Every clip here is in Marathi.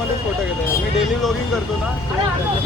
त्याच्यामध्येच फोटो घेतो. मी डेली व्लॉगिंग करतो ना,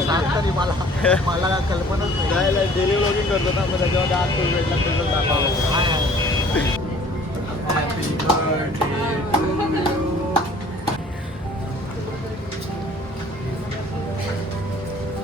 सांगता नाही मला कल्पनाच नाही डेली व्लॉगिंग करतो ना, मग त्याच्यामध्ये आज तू भेटला तुझं दाखवा.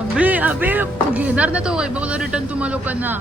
अबे अबे घेणार ना तो वैभवला रिटर्न तुम्हा लोकांना.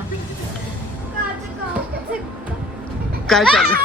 काय चाललं?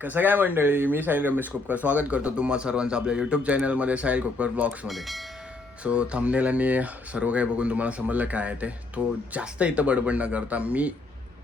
कसं काय मंडळी, मी साहिल रमेश खोपकर स्वागत करतो तुम्हा सर्वांचं आपल्या यूट्यूब चॅनलमध्ये, साहिल खोपकर ब्लॉग्समध्ये. सो थंबनेल आणि सर्व काही बघून तुम्हाला समजलं काय आहे ते. तो जास्त इथं बडबड न करता, मी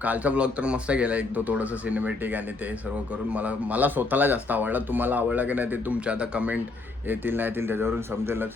कालचा ब्लॉग तर मस्त गेला, एक दो थोडंसं सिनेमॅटिक आणि ते सर्व करून मला स्वतःला जास्त आवडला. तुम्हाला आवडला की नाही ते तुमच्या आता कमेंट येतील नाही येतील त्याच्यावरून समजेलच.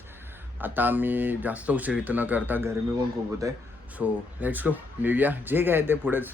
आता मी जास्त उशीर इथं न करता, गरमी पण खूप होत आहे. सो लेट्स गो, निघूया. जे काय ते पुढेच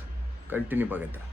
कंटिन्यू बघत राहा.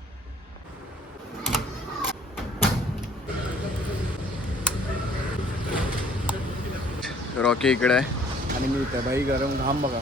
रॉकी इकडे आहे आणि मी इथे. बाई गरम घाम बघा.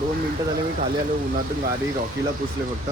2 मिनटं झाले मी खाली आलो उन्हातून, गाडी रॉकीला पुसले फक्त,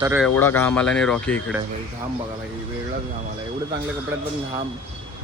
तर एवढा घाम आला. आणि रॉकी इकडे आहे. बाई घाम बघा, बाई वेगळाच घाम आला. एवढे चांगल्या कपड्यात पण घाम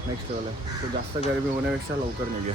नेक्स्ट लेवल आहे. तो जास्त गरमी होण्यापेक्षा लवकर निघूया.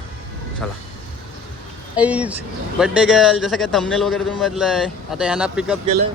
चला. बड्डे गर्ल, जसं काय थंबनेल वगैरे तुम्ही म्हटलं आहे. आता ह्यांना पिकअप केलं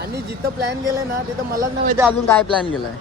आणि जिथं प्लॅन केलं आहे ना तिथं मलाच नाही माहिती अजून काय प्लॅन केलं आहे.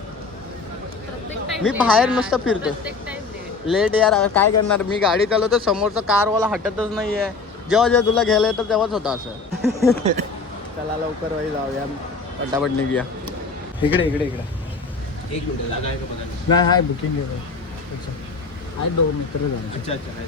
मी बाहेर नुसतं फिरतो. लेट यार, काय करणार. मी गाडी चालवतो, समोरचा कारवाला हटतच नाही आहे. जेव्हा तुला घ्यायला येतं तेव्हाच होतं असं. चला लवकर बाई जाऊया, पटापट निघूया. इकडे इकडे इकडे 1 मिनिट लागाय का बघा. नाही हाय बुकिंग घेतो. आहे 2 मित्र झाले. अच्छा अच्छा आहे.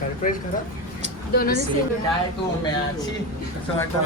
सरप्राईज करा. काय तू मॅची कसं वाटतं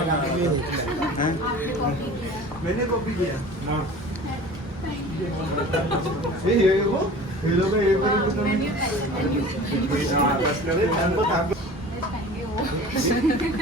मैंने कॉपी किया.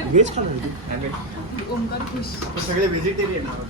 व्हेज खाणार सगळे व्हेजिटेरियन आहोत.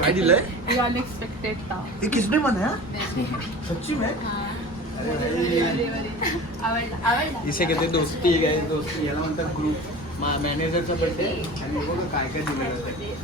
काय दिलंय? अनएक्सपेक्टेड था. ये किसने बनाया? सच्ची में? इसे कहते दोस्ती आहे. दोस्ती याला म्हणतात ग्रुप. मॅनेजरचा बर्थडे आणि बघा काय काय दिलं.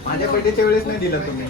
माझ्या बर्थडेच्या वेळेस नाही दिला तुम्ही.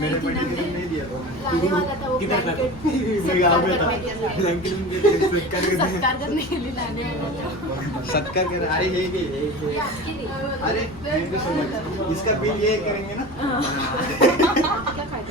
मेरे बर्थडे के दिन नहीं दिया तो किधर सत्कार कर. अरे हे घे. अरे इसका बिल ये करेंगे ना.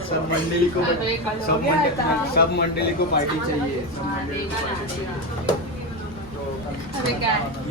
सब मंडली को पार्टी चाहिए. सब मंडली को पार्टी चाहिए.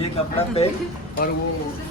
ये कपड़ा पे और वो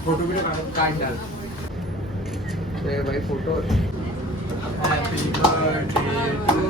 फोटो भी काट डाल. तो भाई photo. Happy birthday to you.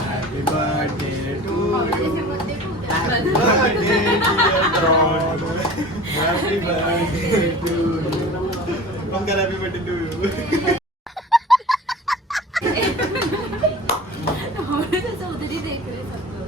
Happy birthday to you. Happy birthday happy birthday to you. Pankaj happy birthday to you.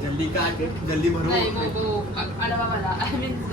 जल्दी काट, जल्दी भरू.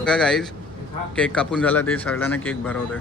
का गाईज केक कापून झाला, ते सगळ्यांना केक भरवतोय.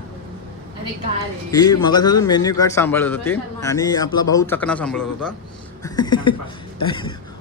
ही मगाचं मेन्यू कार्ड सांभाळत होती आणि आपला भाऊ चकना सांभाळत होता.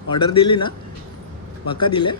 ऑर्डर दिली ना? पक्का दिले.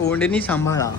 ओढणी सांभाळा.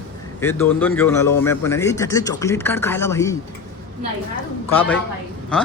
हे 2 घेऊन आलो ओम्या पण. आणि त्यातले चॉकलेट कार्ड खायला भाई. का भाई? हा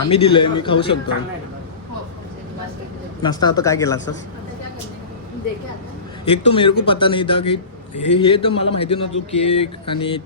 आम्ही दिलंय, मी खाऊ शकतो. नसता आता काय केला असतास? एक तो मेरे को पता नाही था की हे तर मला माहिती नव्हतं. केक आणि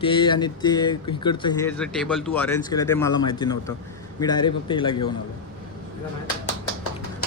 ते इकडचं हे जे टेबल तू अरेंज केलं ते मला माहिती नव्हतं. मी डायरेक्ट फक्त हिला घेऊन आलो.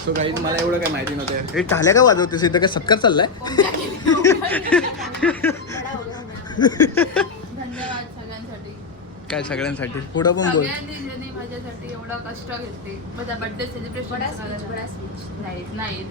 सो गाईज मला एवढं काय माहिती नव्हतं. हे टाल्या का वाजवतेस इथं? काय सत्कार चाललाय? काय सगळ्यांसाठी पुढं पण बोल. माझ्यासाठी एवढा कष्ट घेतले. माझा बर्थडे सेलिब्रेशन नाही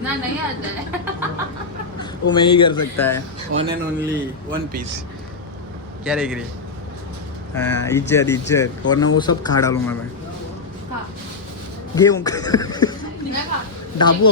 वो मैं ही कर सकता है. One and only 1 piece. क्या रे गिरी? हाँ इज्जत वरना वो सब खा डालूंगा मैं. घेऊ ढापू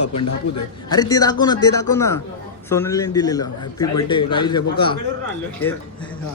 आपण ढापू दे. अरे ते दाखव ना सोनलने दिलेलं. Happy birthday guys. हे बघा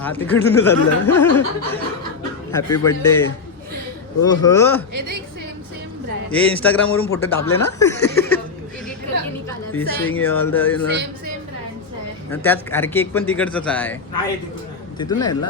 हा तिकडूनच आणलं. Happy birthday. ओहो हे इंस्टाग्राम वरून फोटो टाकले ना. Wishing you all the same same brands आहे. त्याच अरे केक पण तिकडचंच आहे. नाही तिथून तिथून आहे ना.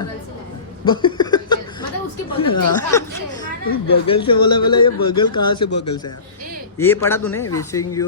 मतलब उसके बगल में काम से है ना. बगल से बोला बोला ये बगल कहाँ से बगल से है? ए, ये पढ़ा तूने विशिंग यू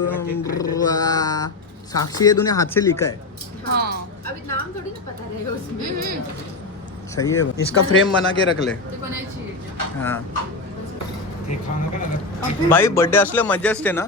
साक्षी है तूने हाथ से लिखा है. हाँ. अभी नाम थोड़ी ना पता रहेगा उसमें. सही है. इसका फ्रेम बना के रख ले. ते बनायची. हाँ ते खाणं का ना भाई बर्थडे असलं मजा असते ना.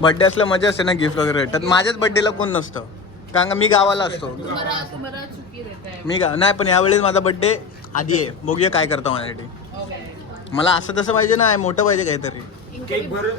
बर्थडे असलं मजा असते ना गिफ्ट वगैरे भेटतात. माझ्याच बर्थडेला कोण नसतं कारण का मी गावाला असतो. तुम्हाला चुकी रहता है. मी नाही पण यावेळेस माझा बर्थडे आधी आहे. बघूया काय करतो माझ्यासाठी. मला असं तसं पाहिजे ना मोठं पाहिजे काहीतरी. केक भरून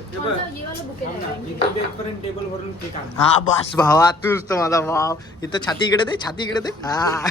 ये वाला बुके रहेगा. इकडे टेबल भरून केक आण. हा बस भावा तूच तो माझा भाव. इथं छाती इकडे दे छाती इकडे दे. हा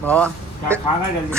भावा क्या खाना है जल्दी.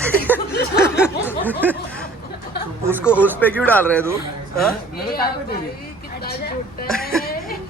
उसको उस पे क्यों डाल रहे तू. हाँ?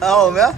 हा हो म्या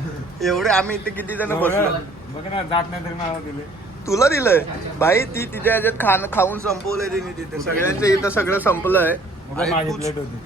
एवढे आम्ही इथे किती जण बसलो. बघ ना जात नाही तर मला दिले. तुला दिलंय भाई. ती तिच्या ह्याच्यात खाऊन संपवलंय तिने तिथे. सगळ्यांचं इथं सगळं संपलंय. बघ माझी प्लेट होती.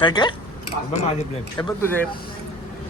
काय काय बघ माझी प्लेट. हे बघ तुझे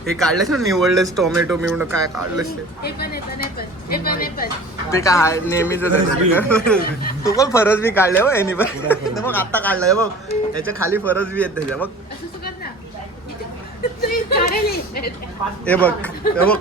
हे काढलेस ना निवडलेस टोमॅटो मिळून काय काढलेस ते. ते काय आहे नेहमीच तू पण फरस बी काढले हो यांनी पण. बघ आता काढलाय बघ याच्या खाली फरस बी आहेत त्याच्या बघ. हे बघ हे बघ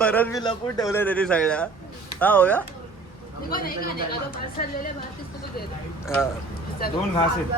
फरस बी लपून ठेवलंय त्यांनी सगळ्या. हा हो का. दोन घास आहेत.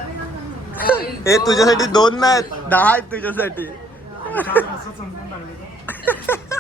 हे तुझ्यासाठी 2 नाहीत 10 आहेत तुझ्यासाठी. असं संपून टाकले.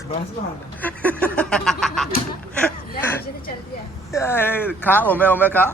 बस ना. खा ओम्या ओम्या खा.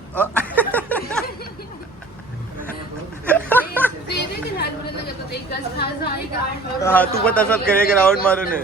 हा तू पण तसाच कर एक राऊंड मारून ये.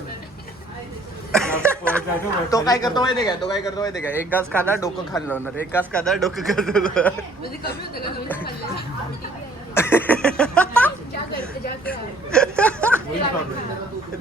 तो काय करतो माहिती काय. तो काय करतो माहिती काय. एक घास खाणार डोकं खाली लावणार. एक घास खाणार डोकं खाणार.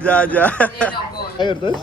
जा जा काय करतोस.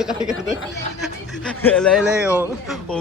काय करतो लय ओ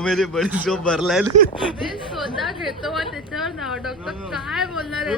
मेरी बडी शो भरलाय. स्वतः घेतो आणि त्याच्यावर नाव टाकतो. काय बोलणार आहे.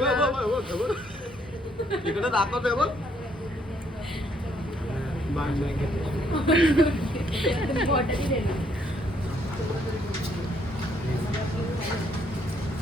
इकडे दाखवतोय बघ.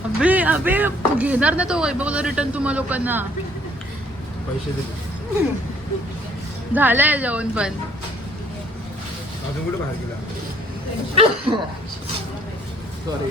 अबे अबे घेणार ना तो वैभवला रिटर्न तुम्हा लोकांना. पैसे दिले. झालंय जेवण पण. अजून कुठे बाहेर गेला. सॉरी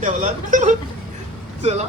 ठेवला. चला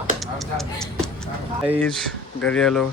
घरी आलो.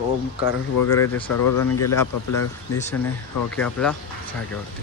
ओमकार वगैरे ते सर्वजण गेले आपापल्या दिशेने. ओके आपल्या जागेवरती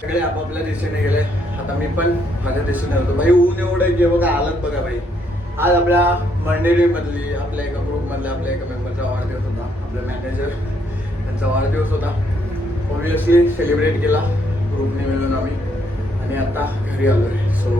सगळे आपापल्या दिशेने गेले. आता मी पण माझ्या दिशेने होतो. भाई ऊन एवढं आहे की बघा हालत बघा भाई. आज आपल्या मंडळीमधली आपल्या एका ग्रुपमधल्या आपल्या एका मेंबरचा वाढदिवस होता. आपल्या मॅनेजर त्यांचा वाढदिवस होता. ऑब्विसली सेलिब्रेट केला ग्रुपने मिळून आम्ही. आणि आता घरी आलो आहे. सो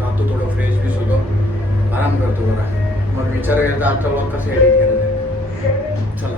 राहतो थोडं फ्रेश बीस होतो आराम करतो जरा. मग विचार करायचा आजचा ब्लॉग कसं एडिट करायचं. चला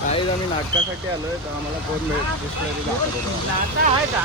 काही आम्ही नाटकासाठी आलोय तर आम्हाला कोण दिसलं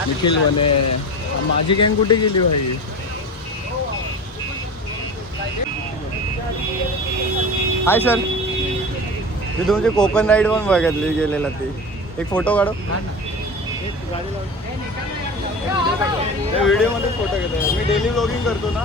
निखिल म्हणे. माझी गँग कुठे गेली भाई. हाय सर मी तुमची कोकण राईड पण बघितली गेलेला. ती एक फोटो काढो. व्हिडिओ मध्ये फोटो घेतो. मी डेली व्लॉगिंग करतो ना.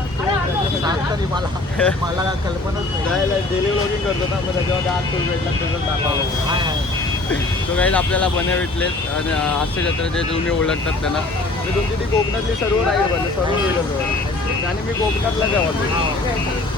तरी मला कल्पनाच नाही. डेली व्लॉगिंग करतो ना. मग त्याच्यामध्ये आज तो भेटला तुझं दाखवलं. तो काही आपल्याला बने भेटलेत आणि हास्य जत्रेचे तुम्ही ओळखतात त्यांना. मी तुमची ती कोकणातली सर्व राईड बनले सर्व व्हिडिओ आणि मी कोकणातला गावात.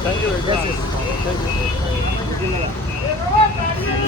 Thank you thank you.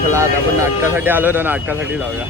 चला आता आपण नाटकासाठी आलो तर नाटकासाठी जाऊया.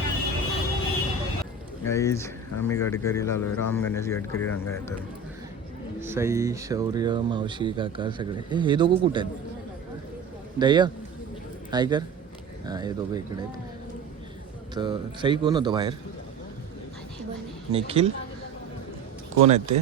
गाईज आम्ही गडकरीला आलो आहे. राम गणेश गडकरी रंगा येतात. सई शौर्य मावशी काका सगळे. हे दोघं कुठे आहेत. दह्या हाय कर. हां हे दोघं इकडे आहेत. तर सई कोण होतं बाहेर. निखिल कोण आहेत ते.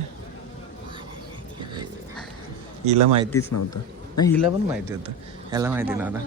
हिला माहितीच नव्हतं. नाही हिला पण माहिती होतं. ह्याला माहिती नव्हतं.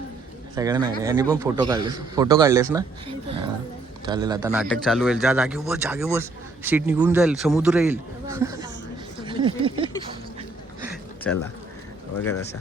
सगळं नाही यांनी पण फोटो काढलेस ना हां चालेल आता नाटक चालू होईल जा जागे बस सीट निघून जाईल समुद्र येईल चला वगैरे असं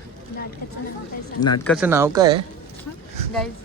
नाटकाचं नाव काय आहे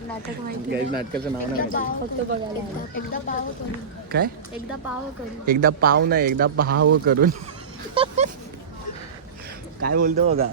नाटक माहिती गाईज नाटकाचं नाव नाही फक्त बघायला एकदा पाव करून काय एकदा पाव करून एकदा पाव नाही एकदा पहावं करून काय बोलतो बघा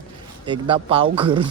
एकदा पाव करून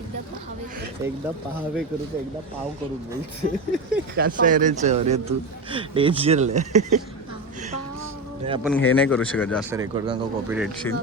एकदा पाहावे एकदा पहावे करून एकदा पाव करून बोलते कसं आहे रे चोरे तू डेंजरले नाही आपण हे नाही करू शकत जास्त रेकॉर्ड कारण का कॉपी रेटशील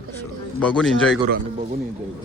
बघून एन्जॉय करू आम्ही बघून एन्जॉय करू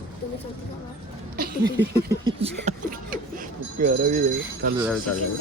चालेल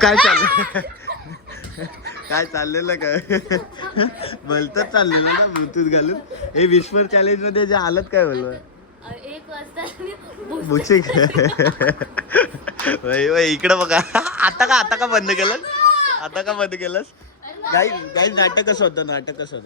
काय चाललं काय चाललेलं काय भलतच चाललेलं ना ब्लूटूथ घालून हे विश्वर चॅलेंज मध्ये जे आलत काय बोलवा 1 वाजता बुचे इकडं बघा आता का बंद केलंस गाई नाटक कसं होतं नाटक कसं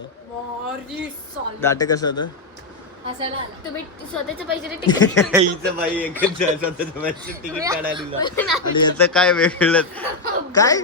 होतं हसायला आला. तुम्ही स्वतःच्या पैशाने तिकीट हिचं बाई एकच स्वतःचं पैसे तिकीट काढायला आणि याचं काय वेगळं काय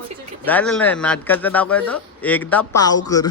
झालेलं नाही नाटकाचं नाव आहे तो एकदा पाव करू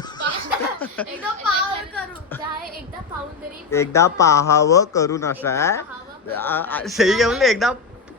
एकदा पाव करू काय एकदा पाहून तरी एकदा पाहावं करून असं आहे सही घेऊन एकदा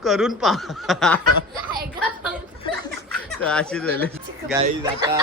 करून पहा एकदा पाहून अशीच झाली गाईज आता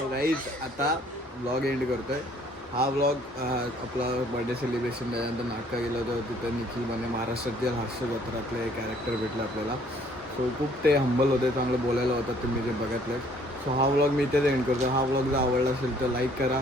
गाईज आता ब्लॉग एंड करतोय हा ब्लॉग आपला बर्थडे सेलिब्रेशन त्याच्यानंतर नाटका गेलं होतं तिथं निखिल म्हणे महाराष्ट्रातील हास्य जत्रातले एक भेटलं आपल्याला सो खूप ते हंबल होते चांगलं बोलायला होतं तुम्ही जे बघितलं सो हा ब्लॉग मी इथेच एंड करतो हा ब्लॉग जर आवडला असेल तर लाईक करा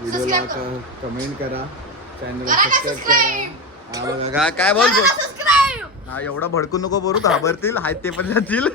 व्हिडिओला कमेंट करा चॅनलला सबस्क्राईब करा हा बघा काय बोल हा एवढा भडकू नको बरू घाबरतील हाय ते पण जातील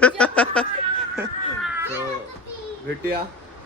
सो भेटूया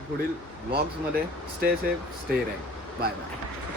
पुढील व्लॉग्समध्ये stay safe stay rock bye bye